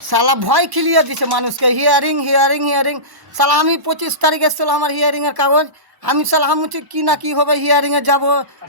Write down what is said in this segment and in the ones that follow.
শালা ভয় খিলিয়ে দিছে মানুষকে, হিয়ারিং হিয়ারিং হিয়ারিং। শালা আমি 25 তারিখ এসেছিলো আমার হিয়ারিংয়ের কাগজ, আমি শালা আমি কি না কি হবে হিয়ারিংয়ে যাব,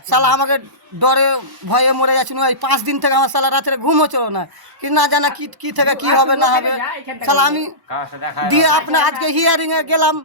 শালা আমাকে ডরে ভয়ে মরে যাচ্ছিল। এই 5 দিন থেকে আমার শালা রাত্রে ঘুম হচ্ছিল না, কি না জানা কি কি থেকে কি হবে না হবে। শালা আমি দিয়ে আপনার আজকে হিয়ারিংয়ে গেলাম,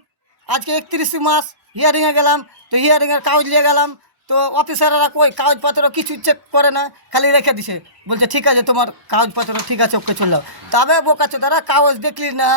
আজকে 31 মাস হিয়ারিংয়ে গেলাম, তো হিয়ারিংয়ের কাগজ নিয়ে গেলাম, তো অফিসাররা কই কাগজপত্র কিছু চেক করে না, খালি রেখে দিছে, বলছে ঠিক আছে তোমার কাগজপত্র ঠিক আছে ওকে চলে যাও। তবে বোকাচ্ছে তারা কাগজ দেখলি না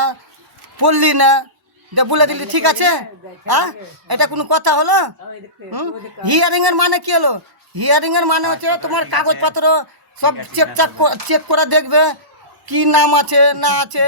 পড়লি না যে বলে দিলি ঠিক আছে, হ্যাঁ এটা কোনো কথা হলো? হিয়ারিংয়ের মানে কি হলো? হিয়ারিংয়ের মানে হচ্ছে তোমার কাগজপত্র সব চেক করে দেখবে কি নাম আছে না আছে,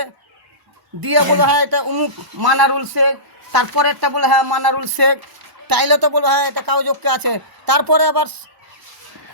দিয়ে বলো হ্যাঁ এটা অমুক মানারুল শেখ, তারপরেরটা বলে হ্যাঁ মানারুল শেখ, তাইলে তো বলবো হ্যাঁ এটা কাগজ ওকে আছে, তারপরে আবার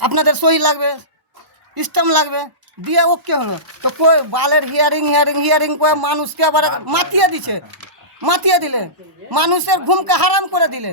আপনাদের সই লাগবে, স্ট্যাম্প লাগবে, দিয়ে ওকে হলো। তো কই বালের হিয়ারিং হিয়ারিং হিয়ারিং করে মানুষকে আবার মাতিয়ে দিছে, মাতিয়ে দিলে মানুষের ঘুমকে হারাম করে দিলে।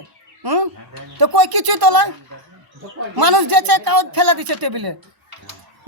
তো কই কিছুই তো নয়, মানুষ যেছে কাগজ ফেলে দিচ্ছে টেবিলে,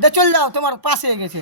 যে চল যাও তোমার পাশে গেছে।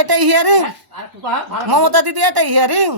এটাই হিয়ারিং মমতা দিদি, এটাই হিয়ারিং?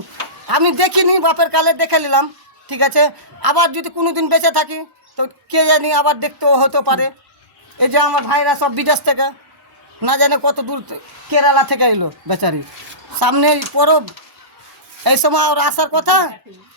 আমি দেখিনি, বাপের কালে দেখে নিলাম, ঠিক আছে। আবার যদি কোনো দিন বেঁচে থাকি তো কে জানি আবার দেখতেও হতে পারে। এই যে আমার ভাইরা সব বিদেশ থেকে না জানে কত দূর কেরালা থেকে এলো বেচারি, সামনে পরব, এই সময় ওর আসার কথা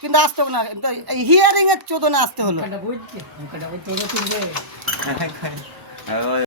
কিন্তু আসতো না, এই হিয়ারিংয়ের চোদনে আসতে হলো।